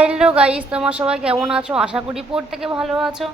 Hello guys, তোমার সবাই কেমন আছো? আশা করি প্রত্যেকে ভালো আছো।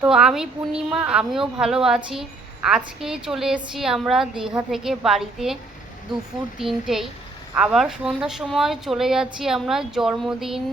তো আমি পূর্ণিমা, আমিও ভালো আছি। আজকেই চলে এসেছি আমরা দীঘা থেকে বাড়িতে দুপুর 3টেই। আবার সন্ধ্যার সময় চলে যাচ্ছি আমরা জন্মদিন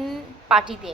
পার্টিতে।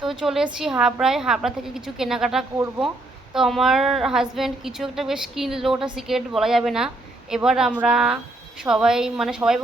তো চলে এসেছি হাবড়ায়। হাবড়া থেকে কিছু কেনাকাটা করব। তো আমার হাজব্যান্ড কিছু একটা বেশ কিনলো, ওটা সিক্রেট বলা যাবে না। এবার আমরা সবাই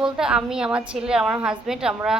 বলতে আমি, আমার ছেলে, আমার হাজব্যান্ড, আমরা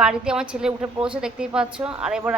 গাড়িতে আমার ছেলে উঠে পড়েছে, দেখতেই পাচ্ছ। আর এবার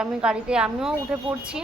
আমিও উঠে পড়ছি।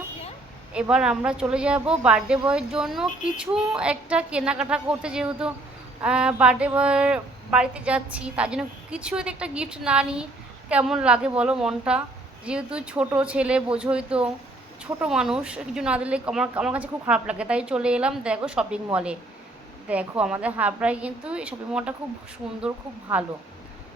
এবার আমরা চলে যাব বার্থডে বয়ের জন্য কিছু একটা কেনাকাটা করতে, যেহেতু বার্থডে বয়ের বাড়িতে যাচ্ছি, তার জন্য কিছু একটা গিফট না নিই কেমন লাগে বলো মনটা? যেহেতু ছোট ছেলে, বোঝোই তো, ছোট মানুষ, কিছু না দিলে আমার কাছে খুব খারাপ লাগে। তাই চলে এলাম দেখো শপিং মলে। দেখো আমাদের হাবড়ায় কিন্তু এই শপিং মলটা খুব সুন্দর, খুব ভালো।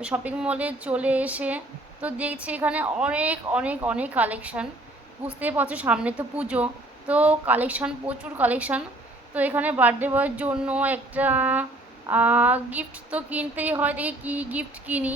তো শপিং মলে চলে এসে তো দেখছি এখানে অনেক অনেক অনেক কালেকশান। বুঝতেই পারছো সামনে তো পুজো, তো কালেকশান, প্রচুর কালেকশান। তো এখানে বার্থডে বয়ের জন্য একটা গিফট তো কিনতেই হয়, দেখি কী গিফট কিনি।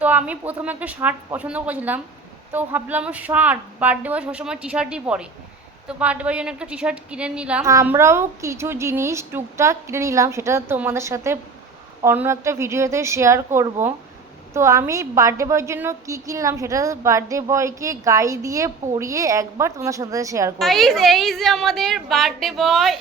তো আমি প্রথমে একটা শার্ট পছন্দ করেছিলাম। তো ভাবলাম শার্ট, বার্থডে বয় সবসময় টি শার্টই পরে। তো বার্থডে বয়ের জন্য একটা টি শার্ট কিনে নিলাম। আমরাও কিছু জিনিস টুকটাক কিনে নিলাম, সেটা তোমাদের সাথে অন্য একটা ভিডিওতে শেয়ার করব। তো আমি বার্থডে বয়ের জন্য কি কিনলাম সেটা বার্থডে বয়কে গায়ে দিয়ে পরিয়ে একবার তোমাদের সাথে শেয়ার করব। গাইস, এই যে আমাদের বার্থডে বয়,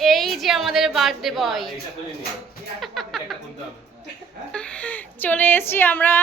চলে এসেছি আমরা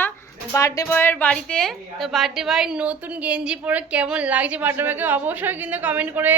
বার্থডে বয়ের বাড়িতে। তো বার্থডে বয় নতুন গেঞ্জি পরে কেমন লাগছে বার্থডে বয়কে অবশ্যই কিন্তু কমেন্ট করে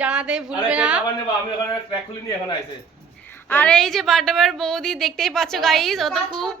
জানাতে ভুলবে না। আর এই যে বার্থডে বয়ের বৌদি দেখতেই পাচ্ছ গাইস, ও তো খুব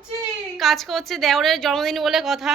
কাজ করছে, দেওরের জন্মদিন বলে কথা।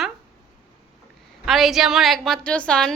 আর এই যে আমার একমাত্র সান,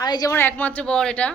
আর এই যে আমার একমাত্র বর, এটা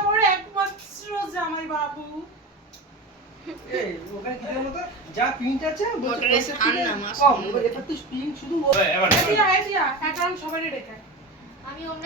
আমার একমাত্র জামাই বাবু। এই ওখানে কি দেব তো যা প্রিন্ট আছে বলতে ঠান্ডা মাস কম এটা তো প্রিন্ট শুধু আইডিয়া অ্যাকাউন্ট সবাই রেখে।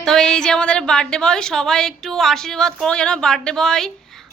তো এই যে আমাদের বার্থডে বয়, সবাই একটু আশীর্বাদ করো যেন বার্থডে বয়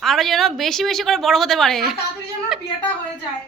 আরো যেন বেশি বেশি করে বড় হতে পারে, তাড়াতাড়ি যেন বিয়েটা হয়ে যায়।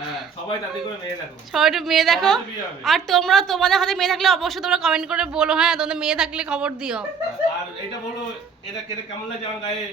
হ্যাঁ, সবাই তাদের করে মেয়ে দেখো, সবাই একটু মেয়ে দেখো। আর তোমরা তোমাদের হাতে মেয়ে থাকলে অবশ্যই তোমরা কমেন্ট করে বলো, হ্যাঁ তোমাদের মেয়ে থাকলে খবর দিও। আর এটা বলো, এটা কেমন লাগছে আমার গায়ে?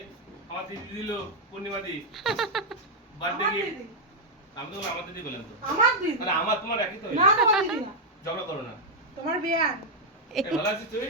আমার দিদি দিল, পূর্ণিমা দি বার্থডে গিফট। আমি তো আমার দিদি বললাম তো, আমার দিদি আরে আমার তোমার একই তো। না তোমার দিদি না, ঝগড়া করো না, তোমার বিয়ে। ভালো আছিস তুই?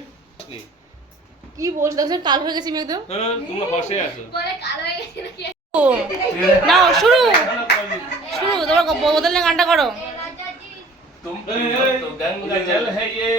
কি বলছ, দেখছেন কাল হয়ে গেছি মেয়ে তো। হ্যাঁ, তোমরা বসে আছো বলে কাল হয়ে গেছে নাকি? নাও শুরু তোমার বদলে গানটা করো। तुम तो गंगा जल है ये,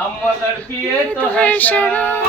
हम मगर पिए तो है शराब,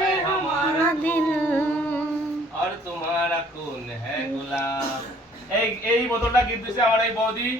है हमारा दिल और तुम्हारा खून है गुलाब। এই বোতলটা গিফট দিছে আমার এই বৌদি।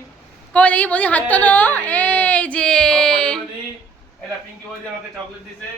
কই দেখি বৌদি হাত তোলো। এই যে এটা পিঙ্কি বৌদি আমাকে চকলেট দিছে।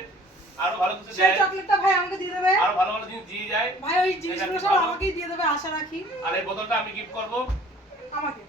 আরো ভালো কিছু সেই দেয়, চকলেটটা ভাই আমাকে দিয়ে দেবে। আরো ভালো ভালো জিনিস দিয়ে যায় ভাই ওই জিনিসগুলো সব আমাকেই দিয়ে দেবে আশা রাখি। আর এই বোতলটা আমি গিফট করব আমাকে।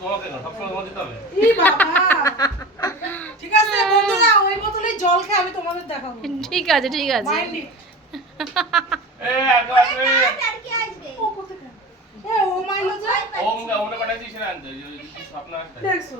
তোমাকে না, সবসময় তোমাকে দিতে হবে। ই বাবা, ঠিক আছে বন্ধুরা, ওই বোতলে জল খেয়ে আমি তোমাদের দেখাবো। ঠিক আছে ঠিক আছে। মাইন্ডি এই আগে ও কোথায়? এ ও মাইলো যে ওমনে পাঠাইছিস না আনতে স্বপ্ন আসছে। দেখছো?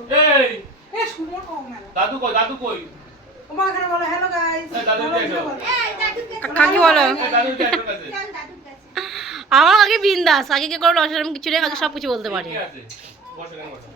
এই সুমন ও মেলা। দাদু কই? তোমার এখানে বলো হ্যালো গাইস। এই দাদু দেখো, কাকি বলো। এই দাদু দেখো কাছে আমার আগে বিন্দাস, আগে কে কোনো অসাধারণ কিছু নেই, আগে সব কিছু বলতে পারে। ঠিক আছে, বসে কেন বসে।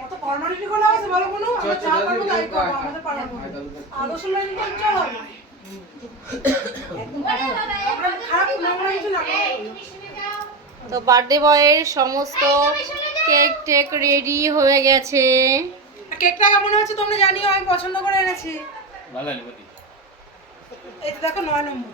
কত ফর্মালিটি গুলো আছে বলো কোনো? আমরা চা খাবো তাই করব আমাদের পাড়ার মধ্যে। আদর্শ লাইন কোন চলো। আমরা খারাপ নোংরা কিছু না করব। তো বার্থডে বয়ের সমস্ত কেক টেক রেডি হয়ে গেছে। কেকটা কেমন হয়েছে তোমরা জানিও, আমি পছন্দ করে এনেছি। ভালো লাগলো বদি। এই তো দেখো 9 নম্বর।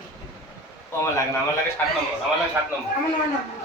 ও আমার লাগে না, আমার লাগে 7 নম্বর, আমার লাগে 7 নম্বর। আমার 9 নম্বর।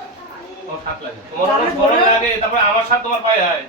তোমার 7 লাগে, তোমার ওরম গরম লাগে, তারপর আমার 7 তোমার পায় হয়।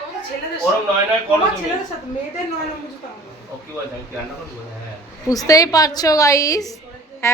তোমার ছেলেদের ওরম 9 করো তোমার তুমি। ছেলেদের সাথে মেয়েদের 9 নম্বর জুতো আমার। ও কি বলছ, আমি কি রান্না করব? হ্যাঁ, বুঝতেই পারছো গাইস,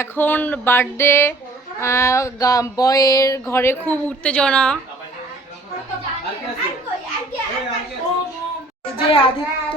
এখন বার্থডে বয়ের ঘরে খুব উত্তেজনা। যে আদিত্য,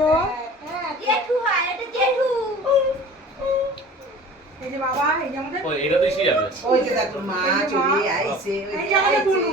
এই যে বাবা, এই যে আমাদের, ও এটা তো এসে যাবে। ওই যে দেখো মা চলে আইছে, এই যে আমাদের বুনু,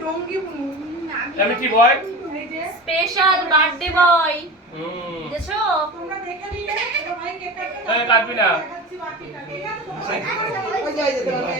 ডঙ্গি বুনু। আমি কি বয় এই যে স্পেশাল বার্থডে বয় হুম দেখছো তোমরা দেখে নিলে ছোট ভাই কেক কাটতে এই কাটবি না দেখাচ্ছি বাকিটা ঠিক আছে তোমরা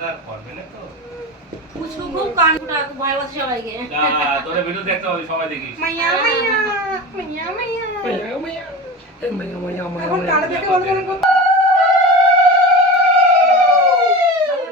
তার করবে না তো খুব কান ভয় পাচ্ছে সবাইকে তোরে ভিডিও দেখতে হবে সবাই দেখিস মাইয়া মাইয়া মাইয়া মাইয়া এখন কানে দেখে বলবো না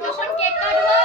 যখন কেক কাটবো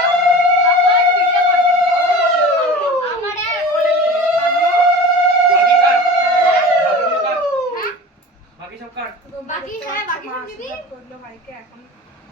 তখন ভিডিও করবি আমারে বলে বাকি কাট বাকি সব কাট বাকি হ্যাঁ বাকি সব নিবি করলো ভাইকে এখন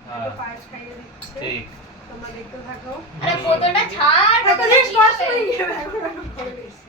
হ্যাঁ পায়েস খাইয়ে দিচ্ছে ঠিক তোমরা দেখতে থাকো আরে বোতলটা ছাড় একটা জিনিস কষ্ট হয়ে যাবে এখন করে দিচ্ছি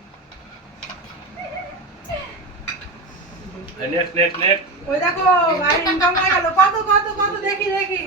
নেক্সট ওই দেখো ভাই ইনকাম হয়ে গেল কত কত কত দেখি দেখি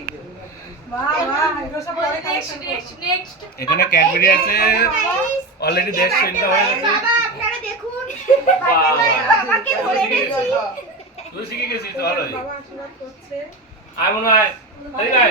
বাহ বাহ এগুলো সব পরে নেক্সট এখানে ক্যাডবেরি আছে অলরেডি দেশ সেলটা হয়ে গেছে বাবা আপনারা দেখুন বাবা। বাবাকে ধরে নিয়েছি তুই শিখে গেছিস তো ভালোই বাবা আশীর্বাদ করছে আয় মনে হয় তাই না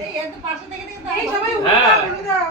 এই এত পাশে থেকে থেকে এই সবাই হ্যাঁ। উড়ে দাও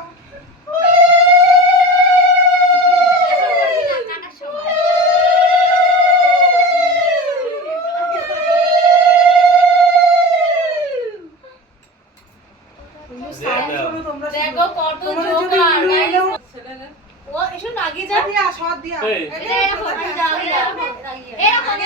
কাটার সময় সাউন্ড শোনো তোমরা দেখো কত তোমাদের যদি জোকার ইলু এলো ও এসো লাগিয়ে যা দিয়া সদ দিয়া এই। এটা এরকম এরকম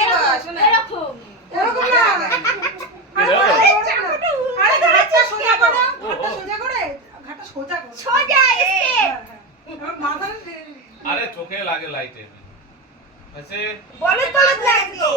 এরকম এরকম না আরে ঘাটটা সোজা করো ঘাটটা সোজা করে ঘাটটা সোজা করো সোজা স্টেপ মাথা আরে চোখে লাগে লাইটে আছে বলে তো লাগবে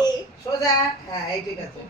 সোজা হ্যাঁ এই ঠিক আছে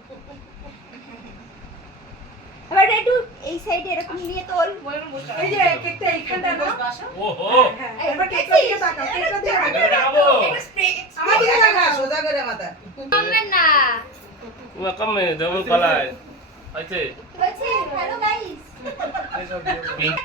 এবার একটু এই সাইডে এরকম নিয়ে তোল এই যে কেকটা এইখানটা না ওহো হ্যাঁ এবার কেকটা দিয়ে তাকাও কেকটা দিয়ে এটা তাকাও দেখাবো আমার দিকে তাকাও সোজা করে মাথা কমেন না তুমি কমে দেবো পালায় আছে হয়েছে হ্যালো গাইস পিঙ্ক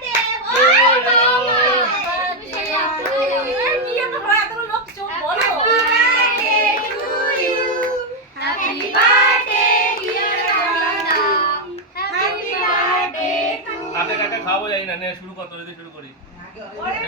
কাকে কাকে খাওয়াবো জানি না নে শুরু কর তোর যদি শুরু করি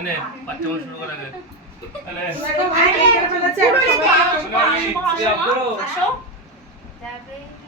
নে বাচ্চা মানুষ শুরু করা আগে নে দেখো ভাই কেক কেটে ফেলেছে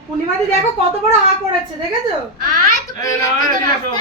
পূর্ণিমাদি দেখো কত বড় হা করেছে দেখেছো এই না এদিকে আসো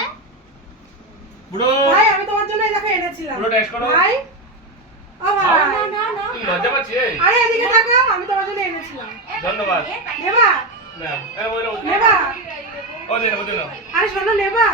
বুড়ো ভাই আমি তোমার জন্য এই দেখো এনেছিলাম পুরো টেস্ট করো। ভাই ও ভাই তুই লজ্জা পাচ্ছিস এই? আরে এদিকে তাকাও আমি তোমার জন্য এনেছিলাম ধন্যবাদ নেবা না এই ওই নাও নেবা ও দে না আরে শোনো নেবা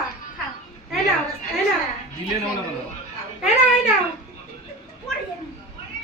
এই নাও এই নাও দিলে নেব না বলো এই নাও এই নাও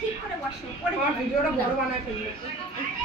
ঠিক করে বসো আমার ভিডিওটা বড় বানায় ফেললো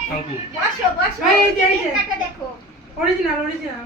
থ্যাংক ইউ বসো ভাই, এই যে, এই যে। কেকটা দেখো অরিজিনাল অরিজিনাল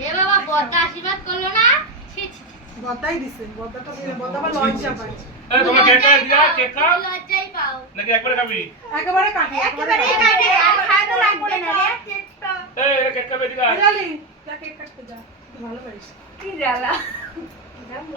এ বাবা বড়টা আশীর্বাদ করলো না ছি ছি বদ্দাই দিছে বদ্দাটা দিলে বদ্দা আবার লজ্জা পায় এই তোমার কেকটা দিয়া কেকটা লজ্জাই পাও নাকি একবারে খাবি একেবারে কাটি একেবারে কাটি। কাটে আর খাওয়া লাগবে না রে কেকটা এই এটা কেক খাবে দিগা এই লালি, যা কেক কাটতে যা তুই ভালো পারিস কি জ্বালা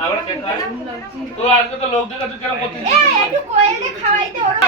আমরা কেক খাই তো আজকে তো লোক দেখা তুই কেন করছিস এই একটু কোয়েলে খাওয়াইতে ওরা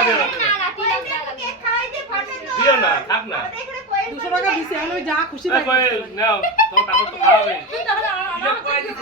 না না কোয়েলে কেক খাওয়াইতে ফটো তো দিও না থাক না এখানে কোয়েল 200 টাকা দিছে আমি যা খুশি এই পাই কই নাও তো তারপর তো খাওয়াবে তাহলে আমরা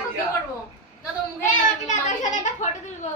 কি করব না তো মুখে তোর সাথে একটা ফটো তুলবো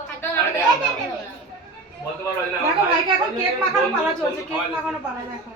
বলতে পারো না দেখো ভাইকে এখন কেক মাখানো পালা চলছে কেক মাখানো পালা দেখো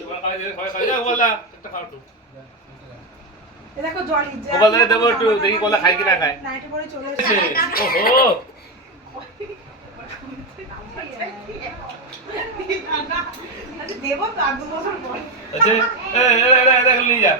তোমার খাই দে খাই যা বলা একটা খাও তো এই দেখো জলি যা গোপাল দাকে দেবো একটু, দেখি কোনটা খায় কি না খায়। নাইটে পরে চলে এসে, এসেছে ওহো দেবো তো আর 2 বছর পর আচ্ছা এই দেখ নিয়ে যা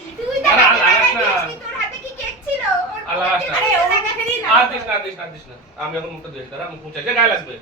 তুই আরে, আলাস না। তোর হাতে কি কেক ছিল আলাস না। আরে ওরা কাছে দিন আর দিস না আমি এখন মুখটা ধুয়ে দাঁড়া মুখ মুছে গায়ে লাগবে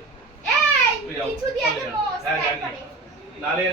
এই তুই যাও, কিছু দিয়ে চলে দে যাও। মোস হ্যাঁ, জানি। একবারে নালে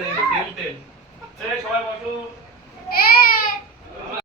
তেল এই সবাই বসো এ